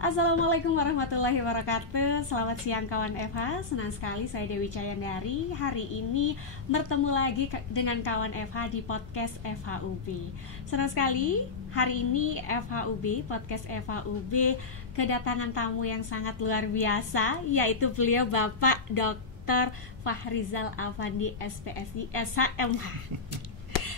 Assalamualaikum warahmatullahi wabarakatuh. Selamat siang kawan FH. Senang sekali saya Dewi Cayandari. Hari ini bertemu lagi dengan kawan FH di podcast FHUB. Senang sekali hari ini FHUB, podcast FHUB kedatangan tamu yang sangat luar biasa, yaitu beliau Bapak Dr. Fahrizal Afandi SPSI SHMH.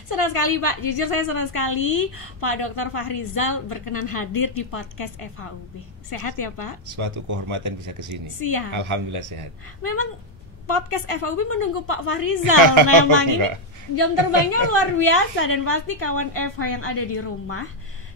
Senang sekali Pak, jujur saya senang sekali Pak Dr. Fahrizal berkenan hadir di podcast FHUB. Sehat ya Pak? Suatu kehormatan bisa kesini. Siap. Alhamdulillah sehat. Memang podcast FHUB menunggu Pak Fahrizal. Memang ini jam terbangnya luar biasa. Dan pasti kawan FH yang ada di rumah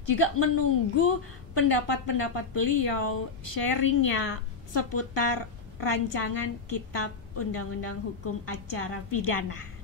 juga menunggu pendapat-pendapat beliau, sharingnya seputar rancangan kitab Undang-Undang Hukum Acara Pidana.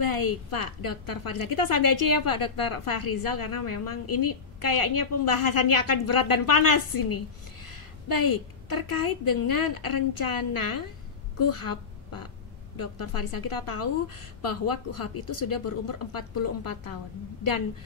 Baik Pak Dr. Fahrizal, kita santai aja ya Pak Dr. Fahrizal, karena memang ini kayaknya pembahasannya akan berat dan panas ini. Baik, terkait dengan rencana KUHAP Pak Dr. Fahrizal, kita tahu bahwa KUHAP itu sudah berumur 44 tahun dan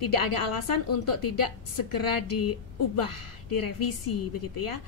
tidak ada alasan untuk tidak segera diubah, direvisi begitu ya.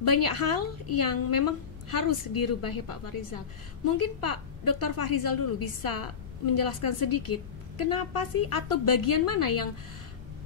Banyak hal yang memang harus dirubah ya Pak Fahrizal. Mungkin Pak Dr. Fahrizal dulu bisa menjelaskan sedikit kenapa sih atau bagian mana yang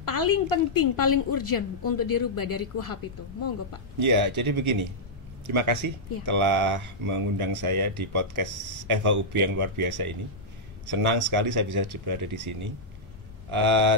paling penting, paling urgent untuk dirubah dari KUHAP itu. Monggo Pak. Ya, jadi begini. Terima kasih telah mengundang saya di podcast FHUB yang luar biasa ini. Senang sekali saya bisa berada di sini.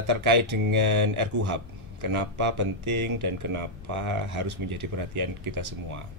Terkait dengan RKUHAP, kenapa penting dan kenapa harus menjadi perhatian kita semua.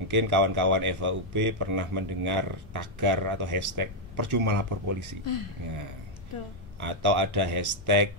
Mungkin kawan-kawan FHUB pernah mendengar tagar atau hashtag percuma lapor polisi. Nah, atau ada hashtag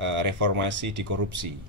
reformasi di korupsi,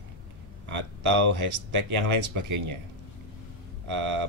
atau hashtag yang lain sebagainya,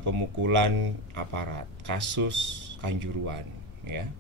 pemukulan aparat, kasus Kanjuruhan, ya.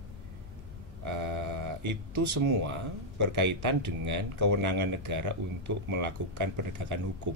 Itu semua berkaitan dengan kewenangan negara untuk melakukan penegakan hukum.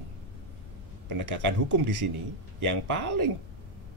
Penegakan hukum di sini yang paling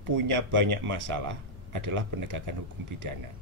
punya banyak masalah adalah penegakan hukum pidana.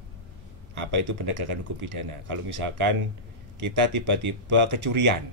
Apa itu penegakan hukum pidana? Kalau misalkan kita tiba-tiba kecurian,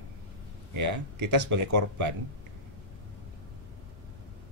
ya, kita sebagai korban,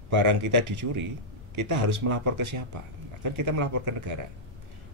barang kita dicuri, kita harus melapor ke siapa? Kan kita melapor ke negara.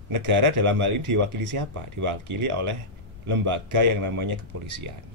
Negara dalam hal ini diwakili siapa? Diwakili oleh lembaga yang namanya kepolisian.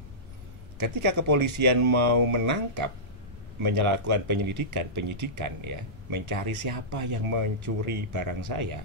Ketika kepolisian mau menangkap, melakukan penyidikan ya, mencari siapa yang mencuri barang saya,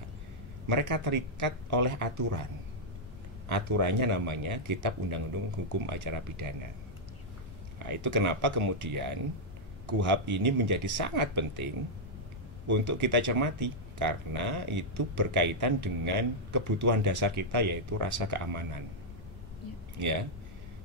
mereka terikat oleh aturan. Aturannya namanya Kitab Undang-Undang Hukum Acara Pidana. Nah, itu kenapa kemudian KUHAP ini menjadi sangat penting untuk kita cermati, karena itu berkaitan dengan kebutuhan dasar kita, yaitu rasa keamanan. Ya.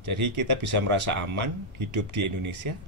Jadi kita bisa merasa aman hidup di Indonesia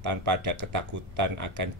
tanpa ada ketakutan akan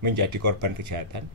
menjadi korban kejahatan,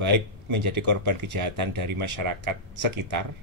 baik menjadi korban kejahatan dari masyarakat sekitar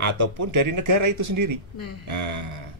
ataupun dari negara itu sendiri. Nah,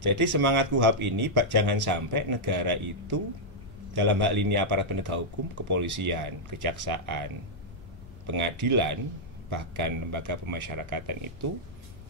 jadi semangat KUHAP ini, jangan sampai negara itu, dalam hal ini aparat penegak hukum, kepolisian, kejaksaan, pengadilan, bahkan lembaga pemasyarakatan itu,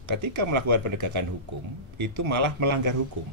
ketika melakukan penegakan hukum itu malah melanggar hukum.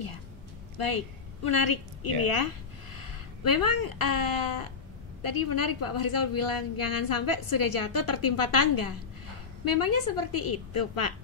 Iya, baik, menarik ini ya. Memang tadi menarik Pak Fahrizal bilang jangan sampai sudah jatuh tertimpa tangga. Memangnya seperti itu Pak?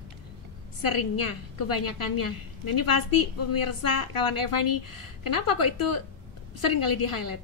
Seringnya, kebanyakannya. Nah ini pasti pemirsa kawan Eva nih, kenapa kok itu sering kali di highlight?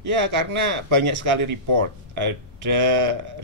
Ya karena banyak sekali report, ada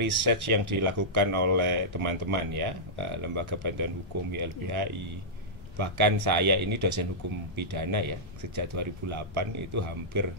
research yang dilakukan oleh teman-teman ya, Lembaga Bantuan Hukum YLBHI. Bahkan saya ini dosen hukum pidana ya, sejak 2008 itu hampir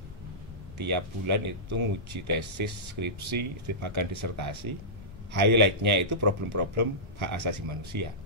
tiap bulan itu nguji tesis, skripsi, bahkan disertasi. Highlightnya itu problem-problem hak asasi manusia,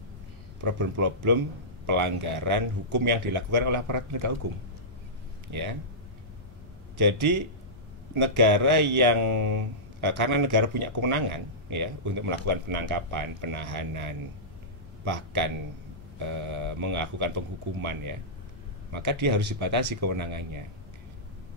problem-problem pelanggaran hukum yang dilakukan oleh aparat penegak hukum. Ya, jadi negara yang karena negara punya kewenangan ya untuk melakukan penangkapan, penahanan, bahkan melakukan penghukuman ya, maka dia harus dibatasi kewenangannya.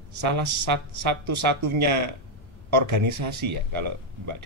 Salah satu-satunya organisasi ya, kalau Mbak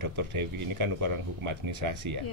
Dr. Dewi ini kan orang hukum administrasi ya,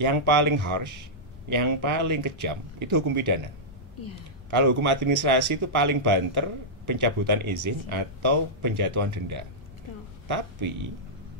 yang paling harsh yang paling kejam itu hukum pidana. Iya. Kalau hukum administrasi itu paling banter pencabutan izin atau penjatuhan denda. Betul. Tapi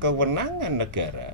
kewenangan negara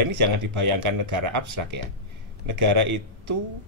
ini jangan dibayangkan negara abstrak ya. Negara itu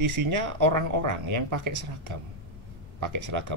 isinya orang-orang yang pakai seragam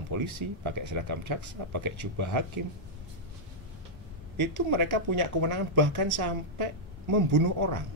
polisi, pakai seragam jaksa, pakai jubah hakim. Itu mereka punya kewenangan bahkan sampai membunuh orang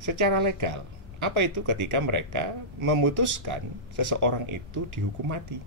secara legal. Apa itu? Ketika mereka memutuskan seseorang itu dihukum mati,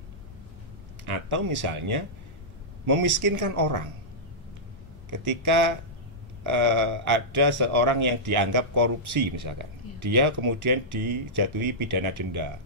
atau misalnya memiskinkan orang. Ketika ada seorang yang dianggap korupsi misalkan, dia kemudian dijatuhi pidana denda,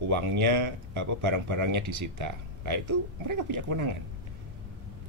uangnya barang-barangnya disita. Nah itu mereka punya kewenangan.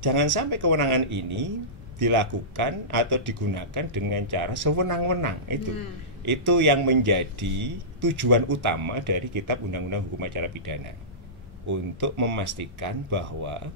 Jangan sampai kewenangan ini dilakukan atau digunakan dengan cara sewenang-wenang. Itu yang menjadi tujuan utama dari Kitab Undang-Undang Hukum Acara Pidana, untuk memastikan bahwa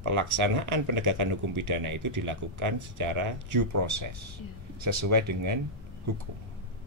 pelaksanaan penegakan hukum pidana itu dilakukan secara due process, sesuai dengan hukum.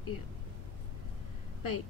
Iya. Baik.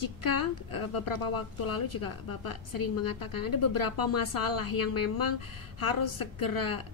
Jika beberapa waktu lalu juga Bapak sering mengatakan ada beberapa masalah yang memang harus segera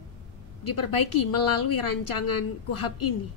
diperbaiki melalui rancangan KUHAP ini.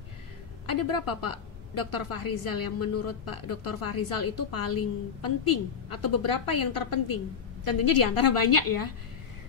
Ada berapa Pak Dr. Fahrizal yang menurut Pak Dr. Fahrizal itu paling penting, atau beberapa yang terpenting? Tentunya di antara banyak ya.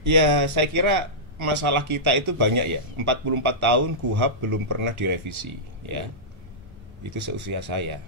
Ya, saya kira masalah kita itu banyak ya. 44 tahun KUHAP belum pernah direvisi ya. Itu seusia saya.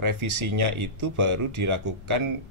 Revisinya itu baru dilakukan,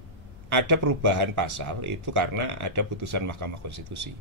ada perubahan pasal itu karena ada putusan Mahkamah Konstitusi.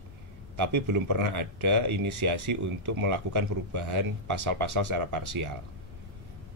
Tapi belum pernah ada inisiasi untuk melakukan perubahan pasal-pasal secara parsial.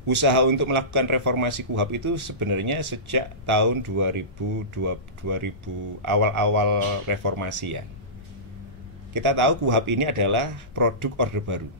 Usaha untuk melakukan reformasi KUHAP itu sebenarnya sejak tahun 2000 awal-awal reformasi ya. Kita tahu KUHAP ini adalah produk Orde Baru.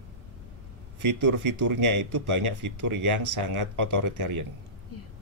Fitur-fiturnya itu banyak fitur yang sangat authoritarian,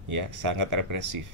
ya, sangat represif.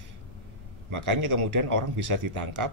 Makanya kemudian orang bisa ditangkap,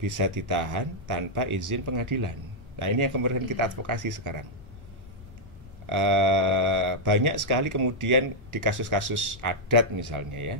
bisa ditahan tanpa izin pengadilan. Nah ini yang kemudian kita advokasi sekarang. Banyak sekali kemudian di kasus-kasus adat misalnya ya,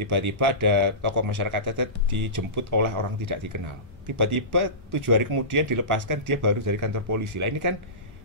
tiba-tiba ada tokoh masyarakat adat dijemput oleh orang tidak dikenal, tiba-tiba 7 hari kemudian dilepaskan, dia baru dari kantor polisi. Lah ini kan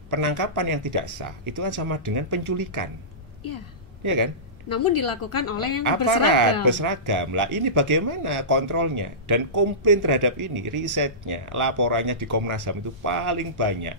penangkapan yang tidak sah, itu kan sama dengan penculikan. Iya. Iya kan? Namun dilakukan oleh yang aparat berseragam. Lah ini bagaimana kontrolnya? Dan komplain terhadap ini, risetnya, laporannya di Komnas HAM itu paling banyak.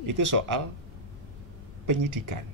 Itu soal penyidikan.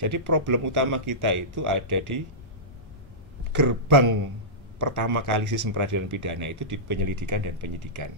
Jadi problem utama kita itu ada di gerbang pertama kali sistem peradilan pidana itu di penyelidikan dan penyidikan.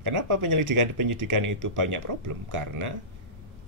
Kenapa penyelidikan dan penyidikan itu banyak problem? Karena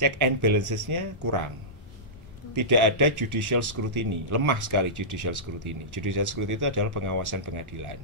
check and balancesnya kurang. Tidak ada judicial scrutiny, lemah sekali judicial scrutiny. Judicial scrutiny itu adalah pengawasan pengadilan.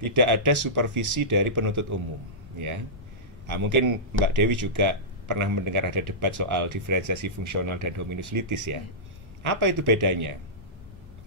Tidak ada supervisi dari penuntut umum, ya. Nah, mungkin Mbak Dewi juga pernah mendengar ada debat soal diferensiasi fungsional dan dominus litis ya. Apa itu bedanya?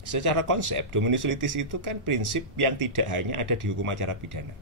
Secara konsep, dominus litis itu kan prinsip yang tidak hanya ada di hukum acara pidana.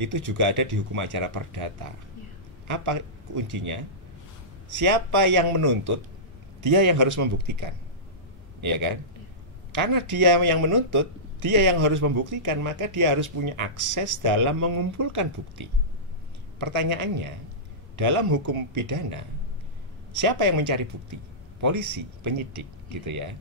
Itu juga ada di hukum acara perdata. Apa kuncinya? Siapa yang menuntut, dia yang harus membuktikan, ya kan? Karena dia yang menuntut, dia yang harus membuktikan, maka dia harus punya akses dalam mengumpulkan bukti. Pertanyaannya, dalam hukum pidana, siapa yang mencari bukti? Polisi, penyidik, gitu ya.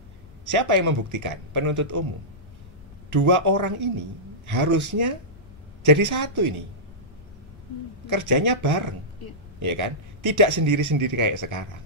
Siapa yang membuktikan? Penuntut umum. 2 orang ini harusnya jadi satu ini. Kerjanya bareng, ya kan? Tidak sendiri-sendiri kayak sekarang.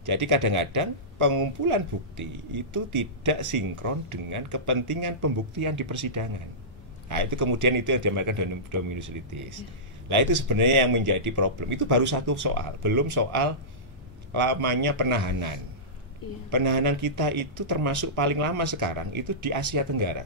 Jadi kadang-kadang pengumpulan bukti itu tidak sinkron dengan kepentingan pembuktian di persidangan. Nah itu kemudian itu yang dinamakan dominus litis. Nah itu sebenarnya yang menjadi problem. Itu baru satu soal, belum soal lamanya penahanan. Penahanan kita itu termasuk paling lama sekarang itu di Asia Tenggara.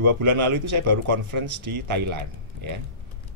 2 bulan lalu itu saya baru conference di Thailand, ya.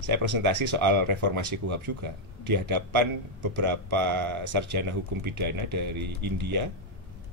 Saya presentasi soal reformasi KUHAP juga di hadapan beberapa sarjana hukum pidana dari India,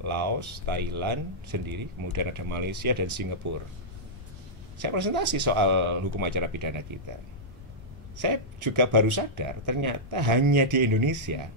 Laos, Thailand sendiri, kemudian ada Malaysia dan Singapura. Saya presentasi soal hukum acara pidana kita. Saya juga baru sadar ternyata hanya di Indonesia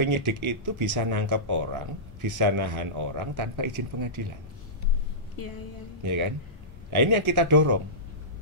penyidik itu bisa nangkap orang, bisa nahan orang tanpa izin pengadilan. Iya, iya. Ya kan? Nah, ini yang kita dorong.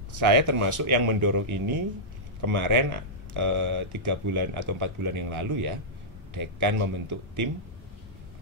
Saya termasuk yang mendorong ini kemarin 3 bulan atau 4 bulan yang lalu ya. Dekan membentuk tim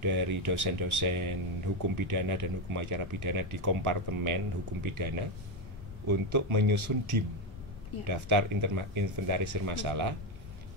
dari dosen-dosen hukum pidana dan hukum acara pidana di kompartemen hukum pidana untuk menyusun DIM, daftar inventarisir masalah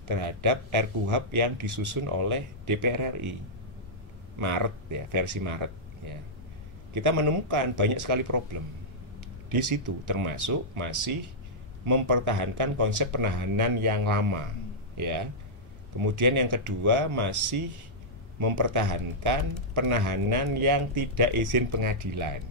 terhadap RKUHP yang disusun oleh DPR RI Maret ya, versi Maret ya. Kita menemukan banyak sekali problem di situ, termasuk masih mempertahankan konsep penahanan yang lama ya. Kemudian yang kedua masih mempertahankan penahanan yang tidak izin pengadilan.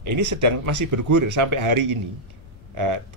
Ini sedang masih bergulir sampai hari ini.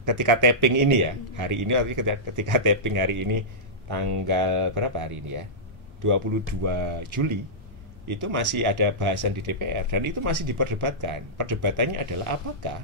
Ketika taping ini ya, hari ini ketika taping hari ini tanggal berapa hari ini ya? 22 Juli itu masih ada bahasan di DPR dan itu masih diperdebatkan. Perdebatannya adalah apakah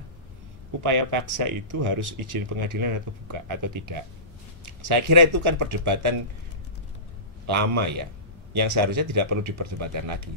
upaya paksa itu harus izin pengadilan atau bukan atau tidak. Saya kira itu kan perdebatan lama ya, yang seharusnya tidak perlu diperdebatkan lagi.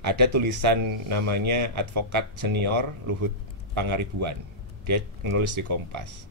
Ada tulisan namanya advokat senior Luhut Pangaribuan, dia menulis di Kompas,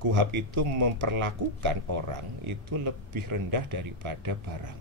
KUHP itu memperlakukan orang itu lebih rendah daripada barang.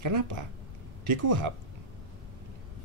Kenapa? Di KUHP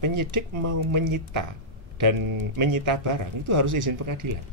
penyidik mau menyita dan menyita barang itu harus izin pengadilan.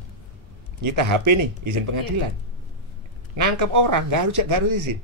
Nyita HP nih izin pengadilan. Nangkep orang nggak harus izin.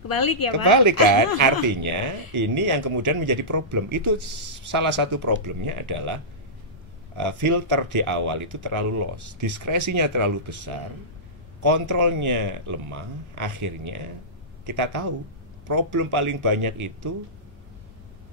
Kebalik ya Pak? Kebalik kan, artinya ini yang kemudian menjadi problem. Itu salah satu problemnya adalah filter di awal itu terlalu loss, diskresinya terlalu besar, kontrolnya lemah. Akhirnya kita tahu problem paling banyak itu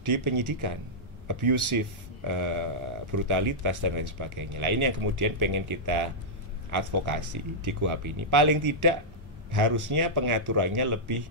di penyidikan, abusive, brutalitas dan lain sebagainya. Nah ini yang kemudian pengen kita advokasi di KUHP ini. Paling tidak harusnya pengaturannya lebih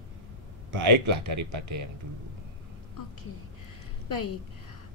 baiklah daripada yang dulu. Oke, baik.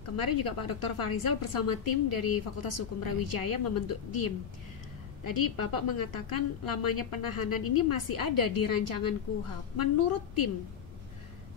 Kemarin juga Pak Dr. Farizal bersama tim dari Fakultas Hukum Brawijaya membentuk DIM. Tadi Bapak mengatakan lamanya penahanan ini masih ada di rancangan KUHP. Menurut tim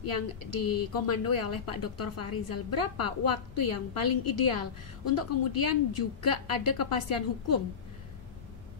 yang dikomandoi oleh Pak Dr. Farizal, berapa waktu yang paling ideal untuk kemudian juga ada kepastian hukum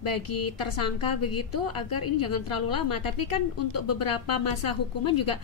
bagi tersangka begitu, agar ini jangan terlalu lama. Tapi kan untuk beberapa masa hukuman juga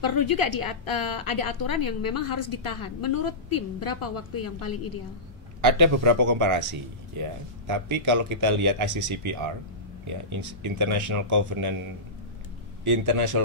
perlu juga ada aturan yang memang harus ditahan. Menurut tim, berapa waktu yang paling ideal? Ada beberapa komparasi ya. Tapi kalau kita lihat ICCPR ya, International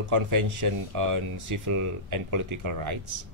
Convention on Civil and Political Rights,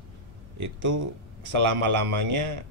itu selama-lamanya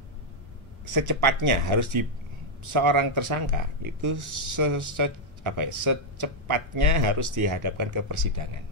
secepatnya harus seorang tersangka itu secepatnya harus dihadapkan ke persidangan.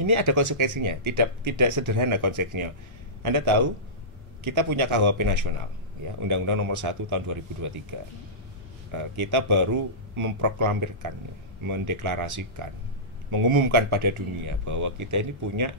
Ini ada konsekuensinya, tidak sederhana konsekuensinya. Anda tahu kita punya KUHP nasional ya, Undang-Undang Nomor 1 Tahun 2023. Kita baru memproklamirkan, mendeklarasikan, mengumumkan pada dunia bahwa kita ini punya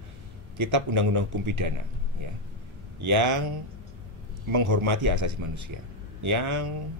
kitab Undang-Undang Hukum Pidana ya, yang menghormati hak asasi manusia, yang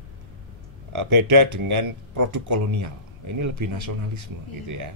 beda dengan produk kolonial. Ini lebih nasionalisme gitu ya.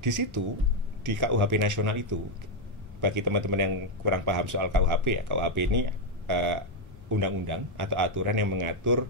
Di situ di KUHP nasional itu, bagi teman-teman yang kurang paham soal KUHP ya, KUHP ini undang-undang atau aturan yang mengatur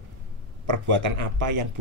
perbuatan apa yang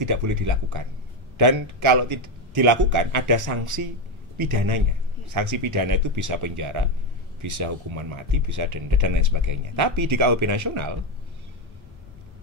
tidak boleh dilakukan, dan kalau dilakukan ada sanksi pidananya. Sanksi pidana itu bisa penjara, bisa hukuman mati, bisa denda dan lain sebagainya. Tapi di KUHP nasional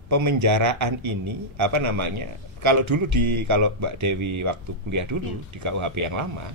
pemenjaraan ini kalau Mbak Dewi waktu kuliah dulu di KUHP yang lama,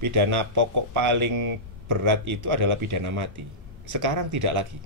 pidana pokok paling berat itu adalah pidana mati. Sekarang tidak lagi.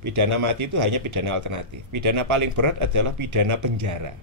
Pidana mati itu hanya pidana alternatif. Pidana paling berat adalah pidana penjara.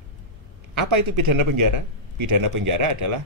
Apa itu pidana penjara? Pidana penjara adalah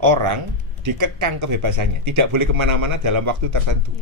orang dikekang kebebasannya, tidak boleh kemana-mana dalam waktu tertentu.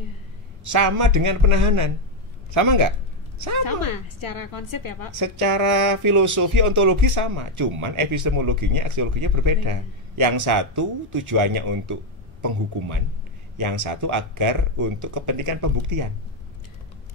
Sama dengan penahanan. Sama nggak? Sama, secara konsep ya Pak. Secara filosofi, ontologi sama, cuman epistemologinya, aksiologinya berbeda. Yang satu tujuannya untuk penghukuman, yang satu agar untuk kepentingan pembuktian.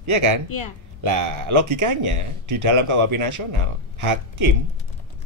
Iya kan? Iya. Lah, logikanya di dalam KUHP nasional, hakim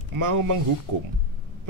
mau menghukum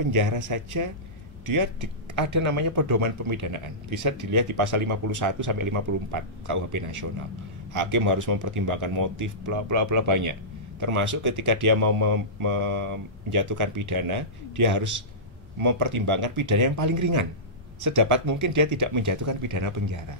penjara saja dia ada namanya pedoman pemidanaan. Bisa dilihat di pasal 51 sampai 54 KUHP nasional. Hakim harus mempertimbangkan motif bla bla bla banyak. Termasuk ketika dia mau menjatuhkan pidana, dia harus mempertimbangkan pidana yang paling ringan. Sedapat mungkin dia tidak menjatuhkan pidana penjara.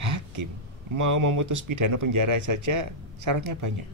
Hakim mau memutus pidana penjara saja syaratnya banyak.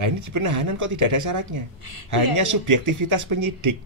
Nah, ini di penahanan kok tidak ada syaratnya. Hanya subjektivitas penyidik.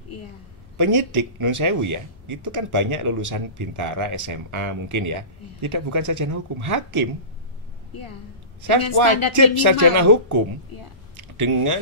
Penyidik, nun sewu ya, itu kan banyak lulusan Bintara, SMA mungkin ya. Tidak, bukan sarjana hukum. Hakim saya wajib sarjana hukum dengan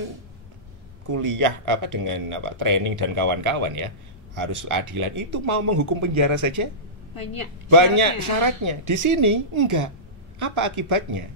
kuliah dengan training dan kawan-kawan ya. Harus adilan. Itu mau menghukum penjara saja banyak syaratnya. Di sini enggak. Apa akibatnya?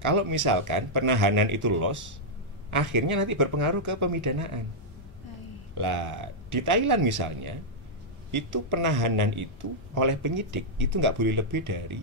Kalau misalkan penahanan itu loss, akhirnya nanti berpengaruh ke pemidanaan. Lah, di Thailand misalnya, itu penahanan itu oleh penyidik itu nggak boleh lebih dari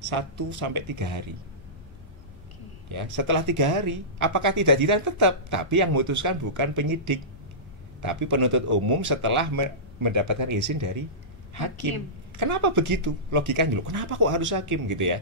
1 sampai 3 hari. Ya, setelah 3 hari, apakah tidak ditahan tetap? Tapi yang memutuskan bukan penyidik, tapi penuntut umum setelah mendapatkan izin dari hakim. Kenapa begitu? Logikanya loh, kenapa kok harus hakim gitu ya?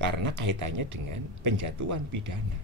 Karena kaitannya dengan penjatuhan pidana.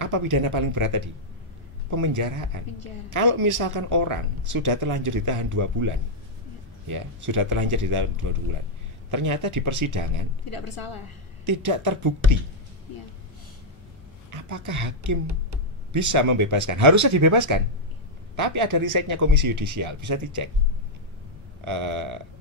Apa pidana paling berat tadi? Pemenjaraan. Kalau misalkan orang sudah terlanjur ditahan 2 bulan, ya sudah terlanjur ditahan 2 bulan, ternyata di persidangan tidak bersalah, tidak terbukti, apakah hakim bisa membebaskan? Harusnya dibebaskan. Tapi ada risetnya Komisi Yudisial, bisa dicek.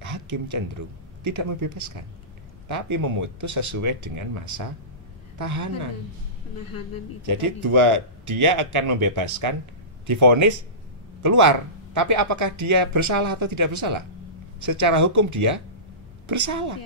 Hakim cenderung tidak membebaskan, tapi memutus sesuai dengan masa tahanan. Jadi dia akan membebaskan, divonis keluar, tapi apakah dia bersalah atau tidak bersalah? Secara hukum dia bersalah.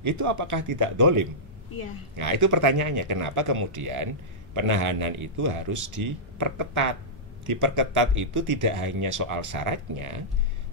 Itu apakah tidak dolim? Nah, itu pertanyaannya. Kenapa kemudian penahanan itu harus diperketat? Diperketat itu tidak hanya soal syaratnya,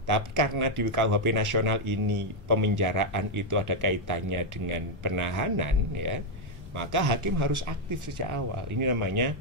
tapi karena di KUHP nasional ini pemenjaraan itu ada kaitannya dengan penahanan, ya, maka hakim harus aktif sejak awal. Ini namanya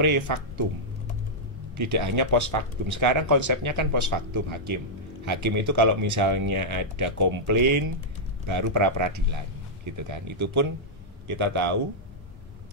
pre-factum, tidak hanya post-factum. Sekarang konsepnya kan post-factum hakim. Hakim itu kalau misalnya ada komplain, baru pra-peradilan, gitu kan. Itu pun kita tahu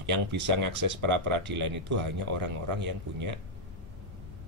yang bisa mengakses pra-peradilan itu hanya orang-orang yang punya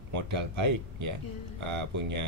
modal baik, ya, punya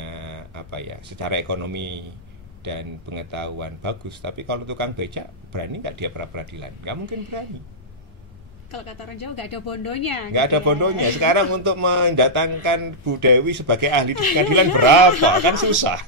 secara ekonomi dan pengetahuan bagus. Tapi kalau tukang becak, berani nggak dia pra-peradilan? Nggak mungkin berani. Kalau kata orang Jawa nggak ada bondonya. Nggak ada bondonya. Sekarang untuk mendatangkan Bu Dewi sebagai ahli di pengadilan berapa? Kan susah.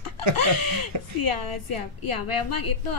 Siap. Ya, memang itu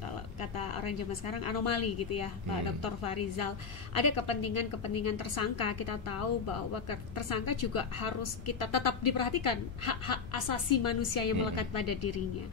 kalau kata orang zaman sekarang anomali gitu ya, Pak Dr. Farizal. Ada kepentingan tersangka. Kita tahu bahwa tersangka juga harus kita tetap diperhatikan hak-hak asasi manusia yang melekat pada dirinya.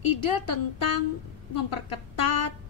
Ide tentang memperketat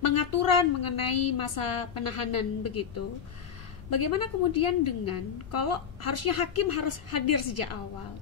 pengaturan mengenai masa penahanan begitu. Bagaimana kemudian dengan kalau harusnya hakim harus hadir sejak awal?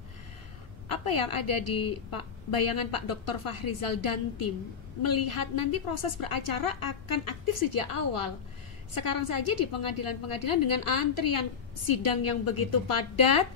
Apa yang ada di bayangan Pak Dr. Farizal dan tim melihat nanti proses beracara akan aktif sejak awal? Sekarang saja di pengadilan-pengadilan dengan antrian sidang yang begitu padat,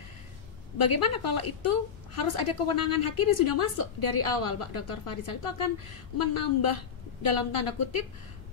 bagaimana kalau itu harus ada kewenangan hakim yang sudah masuk dari awal, Pak Dr. Farizal? Itu akan menambah, dalam tanda kutip,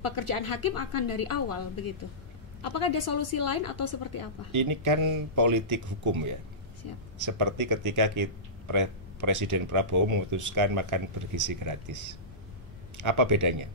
pekerjaan hakim akan dari awal begitu. Apakah ada solusi lain atau seperti apa? Ini kan politik hukum ya. Siap. Seperti ketika Presiden Prabowo memutuskan makan bergizi gratis. Apa bedanya?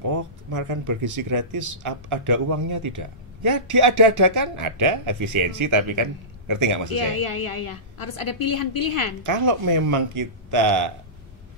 Oh, makan bergizi gratis ada uangnya tidak? Ya, diada-adakan, ada efisiensi, tapi kan ngerti nggak maksud saya? Iya. Harus ada pilihan-pilihan. Kalau memang kita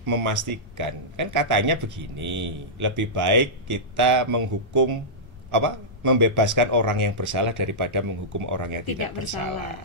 memastikan, kan katanya begini, lebih baik kita membebaskan orang yang bersalah daripada menghukum orang yang tidak bersalah.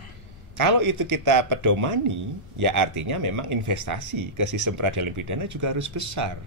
Kalau itu kita pedomani, ya artinya memang investasi ke sistem peradilan pidana juga harus besar.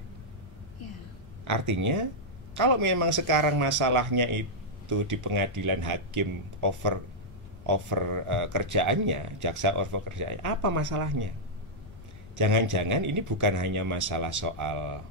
Artinya kalau memang sekarang masalahnya itu di pengadilan hakim over kerjaannya, jaksa over kerjaannya, apa masalahnya? Jangan-jangan ini bukan hanya masalah soal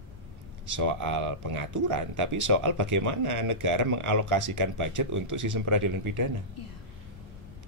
soal pengaturan, tapi soal bagaimana negara mengalokasikan budget untuk sistem peradilan pidana.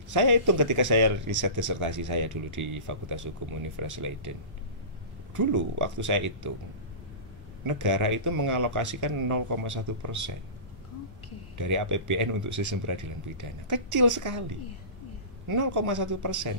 Saya hitung ketika saya riset disertasi saya dulu di Fakultas Hukum Universitas Leiden. Dulu waktu saya hitung, negara itu mengalokasikan 0,1% dari APBN untuk sistem peradilan pidana. Kecil sekali. 0,1%.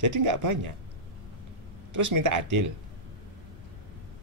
Jadi nggak banyak. Terus minta adil.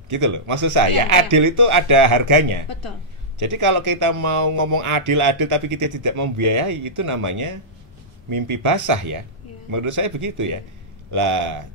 Gitu loh. Maksud saya, adil itu ada harganya. Betul. Jadi kalau kita mau ngomong adil-adil tapi kita tidak membiayai, itu namanya mimpi basah ya. Menurut saya begitu ya. Lah,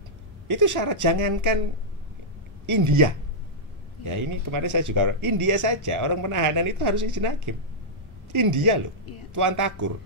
itu syarat, jangankan India. Ya ini kemarin saya juga, India saja orang penahanan itu harus izin hakim. India loh, Tuan Takur.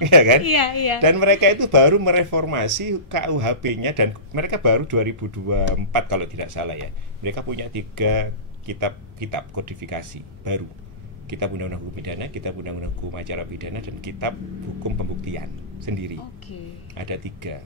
Ya kan? Dan mereka itu baru mereformasi KUHP-nya, dan mereka baru 2024 kalau tidak salah ya. Mereka punya 3 kitab kodifikasi baru. Kitab Undang-Undang Hukum Pidana, Kitab Undang-Undang Hukum Acara Pidana, dan Kitab Hukum Pembuktian sendiri. Ada 3.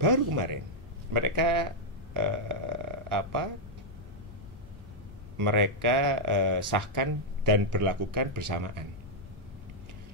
Baru kemarin mereka mereka sahkan dan berlakukan bersamaan.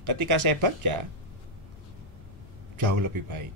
Ketika saya baca, jauh lebih baik.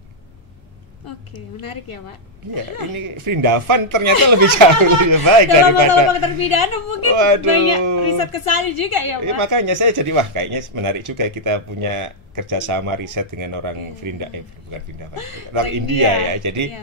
Menarik ya Pak. Ya, ini Vrindavan ternyata lebih jauh lebih baik daripada. Kalau terpidana mungkin banyak riset kesana juga ya Pak. Makanya saya jadi kayaknya menarik juga kita punya kerjasama riset dengan orang bukan Vrindavan, orang India ya. Jadi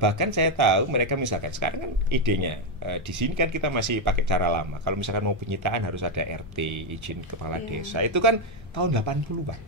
bahkan saya tahu mereka misalkan sekarang kan idenya di sini kan kita masih pakai cara lama. Kalau misalkan mau penyitaan harus ada RT, izin kepala desa. Itu kan tahun 80-an.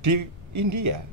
Di India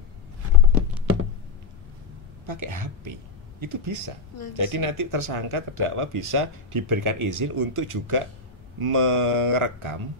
pakai HP itu bisa. Jadi nanti tersangka terdakwa bisa diberikan izin untuk juga merekam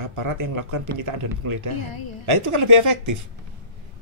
aparat yang melakukan penyitaan dan penggeledahan. Nah itu kan lebih efektif.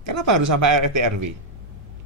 Kenapa harus sampai RT RW?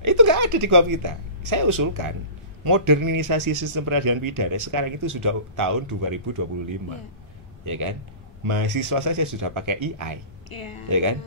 Itu nggak ada di KUHP kita. Saya usulkan modernisasi sistem peradilan pidana sekarang itu sudah tahun 2025, ya kan? Mahasiswa saja sudah pakai AI, ya kan?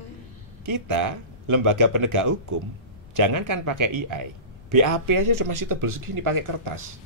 Kita lembaga penegak hukum jangankan pakai AI, BAP aja masih tebel segini pakai kertas,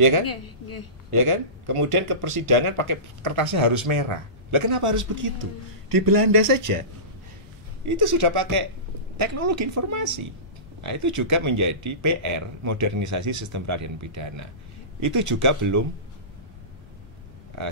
ya kan? Ya kan? Kemudian ke persidangan pakai kertasnya harus merah. Lah kenapa harus begitu? Di Belanda saja itu sudah pakai teknologi informasi. Nah, itu juga menjadi PR modernisasi sistem peradilan pidana. Itu juga belum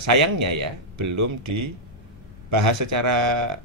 sayangnya ya, belum dibahas secara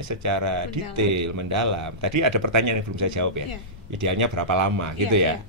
secara detail, mendalam. Tadi ada pertanyaan yang belum saya jawab ya. Idealnya berapa lama gitu ya.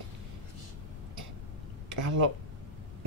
Kalau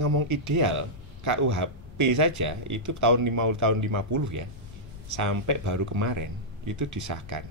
ngomong ideal, KUHP saja itu tahun 50 ya. Sampai baru kemarin itu disahkan.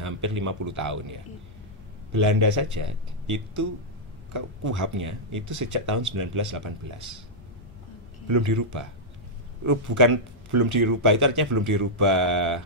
Hampir 50 tahun ya. Belanda saja itu KUHP-nya itu sejak tahun 1918. Belum dirubah. Bukan belum dirubah itu artinya belum dirubah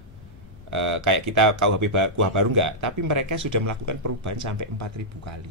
kayak kita KUHP baru enggak, tapi mereka sudah melakukan perubahan sampai 4.000 kali.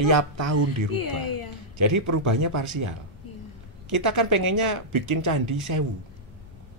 Tiap tahun dirubah. Jadi perubahannya parsial. Kita kan pengennya bikin candi sewu.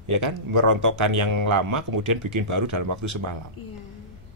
Ya kan? Merontokkan yang lama kemudian bikin baru dalam waktu semalam.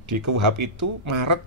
Di KUHP itu Maret,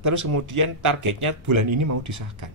terus kemudian targetnya bulan ini mau disahkan.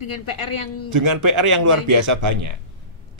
Dengan PR yang luar biasa banyak.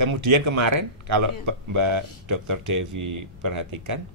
Kemudian kemarin kalau Mbak Dr. Devi perhatikan,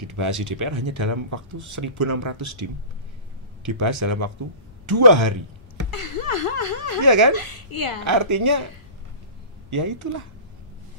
dibahas di DPR hanya dalam waktu 1.600 dim, dibahas dalam waktu 2 hari. Iya kan? Artinya ya itulah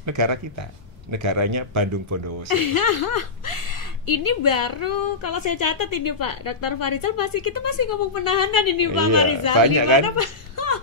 negara kita, negaranya Bandung Bondowoso. Ini baru kalau saya catat ini Pak Dr. Farizal kita masih ngomong penahanan ini Pak Farizal. Banyak kan?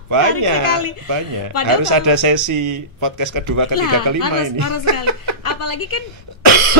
Banyak. Harus ada sesi podcast kedua, ketiga, kelima ini. Harus sekali. Apalagi kan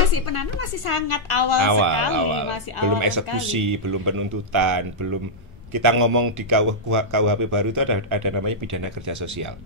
masih penahanan masih sangat awal sekali. Masih awal belum eksekusi, sekali. Belum penuntutan, belum kita ngomong di KUHP baru itu ada namanya pidana kerja sosial.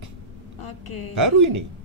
Baru ini.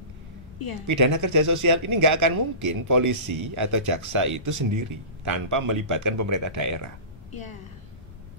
Pidana kerja sosial ini nggak akan mungkin polisi atau jaksa itu sendiri tanpa melibatkan pemerintah daerah.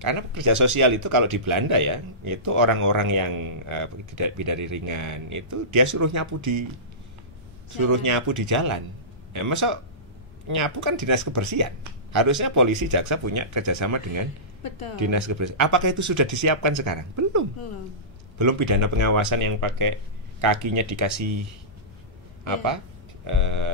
Karena kerja sosial itu kalau di Belanda ya, itu orang-orang yang pidana ringan itu dia suruh nyapu di jalan. Masa nyapu kan dinas kebersihan. Harusnya polisi jaksa punya kerjasama dengan Betul. Dinas Kebersihan. Apakah itu sudah disiapkan sekarang? Belum. Belum pidana pengawasan yang pakai kakinya dikasih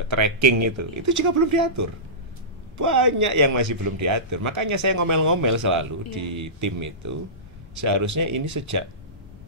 tracking itu juga belum diatur. Banyak yang masih belum diatur. Makanya saya ngomel-ngomel selalu di tim itu. Seharusnya ini sejak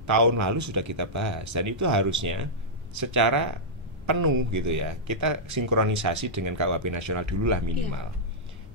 tahun lalu sudah kita bahas, dan itu harusnya secara penuh gitu ya. Kita sinkronisasi dengan KUHP nasional dulu lah minimal.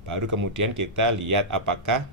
Baru kemudian kita lihat apakah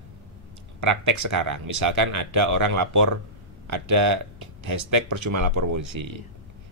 praktek sekarang. Misalkan ada orang lapor, ada hashtag percuma lapor polisi.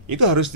Itu harus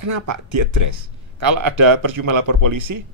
kenapa diadres? Kalau ada percuma lapor polisi,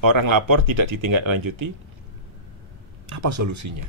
orang lapor tidak ditindaklanjuti, apa solusinya?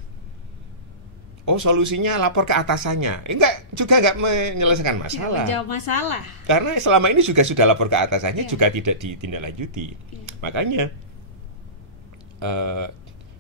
Oh, solusinya lapor ke atasannya. Enggak menyelesaikan masalah. Menjawab masalah. Karena selama ini juga sudah lapor ke atasannya, juga tidak ditindaklanjuti. Makanya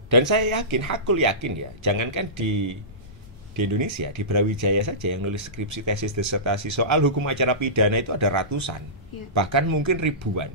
dan saya yakin, hakul yakin ya, jangankan di Indonesia, di Brawijaya saja yang nulis skripsi, tesis, disertasi soal hukum acara pidana itu ada ratusan, bahkan mungkin ribuan.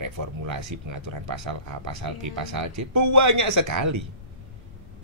Reformulasi pengaturan pasal A, pasal B, pasal C, banyak sekali.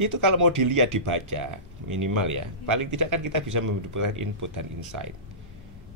Itu kalau mau dilihat, dibaca minimal ya, paling tidak kan kita bisa memberikan input dan insight.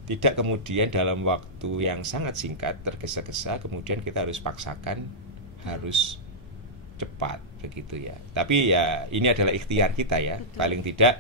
Tidak kemudian dalam waktu yang sangat singkat tergesa-gesa kemudian kita harus paksakan, harus cepat begitu ya. Tapi ya ini adalah ikhtiar kita ya. Betul. Paling tidak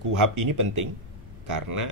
KUHP ini penting karena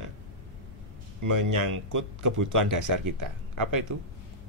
menyangkut kebutuhan dasar kita. Apa itu?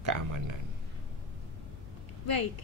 Keamanan. Baik.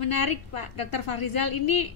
Menarik Pak Dr. Fahrizal, ini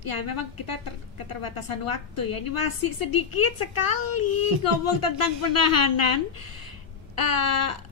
ya memang kita keterbatasan waktu ya. Ini masih sedikit sekali ngomong tentang penahanan.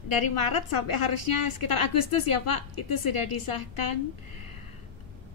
Dari Maret sampai harusnya sekitar Agustus ya Pak, itu sudah disahkan.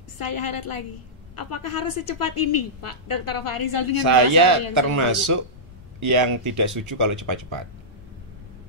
Saya highlight lagi, apakah harus secepat ini Pak Dr. Fahrizal dengan saya termasuk yang tidak setuju kalau cepat-cepat.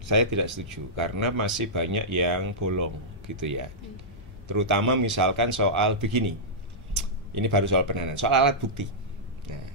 Saya tidak setuju karena masih banyak yang bolong gitu ya. Terutama misalkan soal begini, ini baru soal penahanan, soal alat bukti. Nah,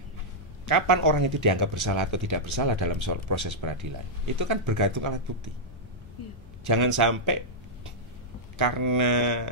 kapan orang itu dianggap bersalah atau tidak bersalah dalam soal proses peradilan? Itu kan bergantung alat bukti. Jangan sampai karena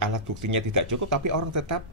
alat buktinya tidak cukup, tapi orang tetap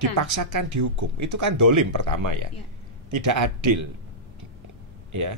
dipaksakan dihukum. Itu kan dolim pertama ya, tidak adil. Ya,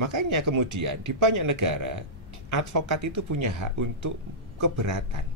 makanya kemudian di banyak negara advokat itu punya hak untuk keberatan.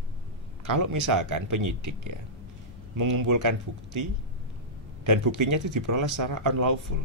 Kalau misalkan penyidik ya mengumpulkan bukti dan buktinya itu diperoleh secara unlawful,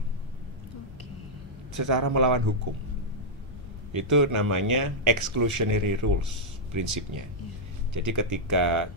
secara melawan hukum, itu namanya exclusionary rules prinsipnya. Jadi ketika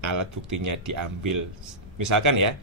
alat buktinya diambil, misalkan ya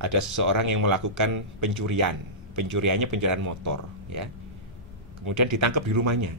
ada seseorang yang melakukan pencuriannya pencurian motor ya, kemudian ditangkap di rumahnya,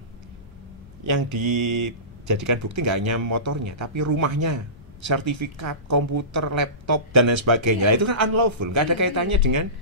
yang dijadikan bukti nggak hanya motornya tapi rumahnya, sertifikat, komputer, laptop dan lain sebagainya. Itu kan unlawful, nggak ada kaitannya dengan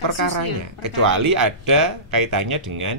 perkaranya, kecuali ada kaitannya dengan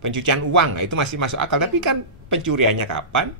pencucian uang. Itu masih masuk akal. Tapi kan pencuriannya kapan?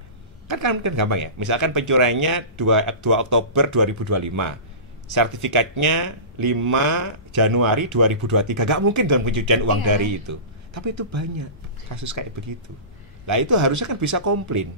Kan gampang ya. Misalkan pencuriannya 2 Oktober 2025, sertifikatnya 5 Januari 2023. Gak mungkin dong pencucian uang dari itu. Tapi itu banyak kasus kayak begitu. Lah itu harusnya kan bisa komplain.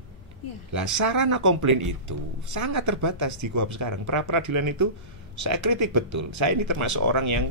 Lah sarana komplain itu sangat terbatas di KUHP sekarang. Pra-peradilan itu saya kritik betul. Saya ini termasuk orang yang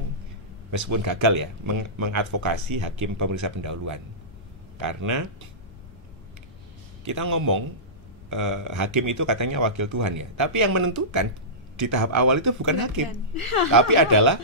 meskipun gagal ya mengadvokasi hakim pemeriksa pendahuluan. Karena kita ngomong hakim itu katanya wakil Tuhan ya. Tapi yang menentukan di tahap awal itu bukan hakim, tapi adalah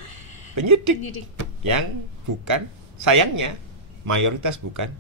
penyidik yang bukan, sayangnya mayoritas bukan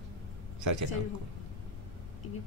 sarjana hukum. Ini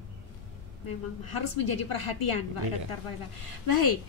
memang harus menjadi perhatian Pak Dr. Fahrizal. Baik,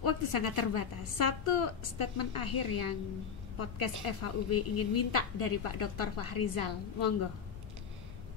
waktu sangat terbatas. Satu statement akhir yang podcast FHUB ingin minta dari Pak Dr. Fahrizal, monggo.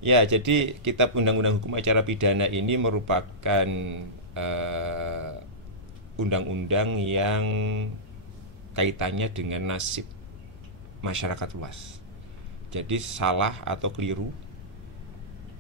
Ya, jadi Kitab Undang-Undang Hukum Acara Pidana ini merupakan undang-undang yang kaitannya dengan nasib masyarakat luas. Jadi salah atau keliru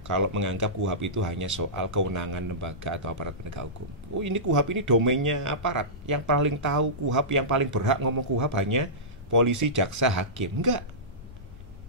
kalau menganggap KUHP itu hanya soal kewenangan lembaga atau aparat penegak hukum. Oh, ini KUHP ini domainnya aparat. Yang paling tahu KUHP, yang paling berhak ngomong KUHP hanya polisi, jaksa, hakim. Enggak.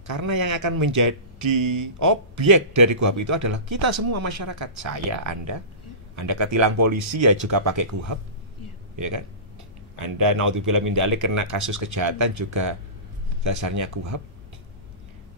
Karena yang akan menjadi objek dari KUHP itu adalah kita semua masyarakat. Saya, Anda ketilang polisi ya juga pakai KUHP, ya kan? Anda naudzubillah min dzalik kena kasus kejahatan juga dasarnya KUHP.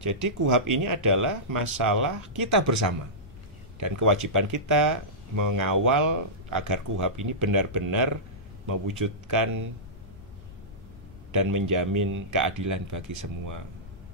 Jadi KUHP ini adalah masalah kita bersama. Dan kewajiban kita mengawal agar KUHP ini benar-benar mewujudkan dan menjamin keadilan bagi semua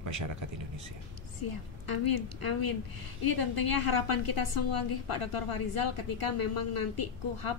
masyarakat Indonesia. Siap, amin, amin. Ini tentunya harapan kita semua nggih Pak Dr. Farizal ketika memang nanti KUHP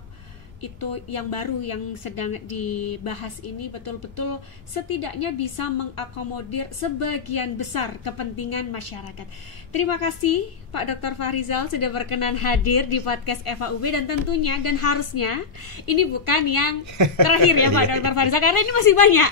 itu yang baru yang sedang dibahas ini betul-betul setidaknya bisa mengakomodir sebagian besar kepentingan masyarakat. Terima kasih Pak Dr. Farizal sudah berkenan hadir di podcast FAUB, dan tentunya dan harusnya ini bukan yang terakhir ya Pak Dr. Farizal, karena ini masih banyak.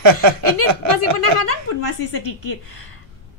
Ini masih penahanan pun masih sedikit.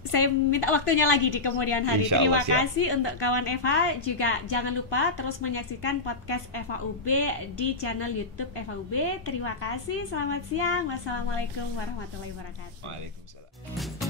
Saya minta waktunya lagi di kemudian hari. Terima kasih untuk kawan Eva. Juga jangan lupa terus menyaksikan podcast FAUB di channel YouTube FAUB. Terima kasih. Selamat siang. Wassalamualaikum warahmatullahi wabarakatuh. Waalaikumsalam.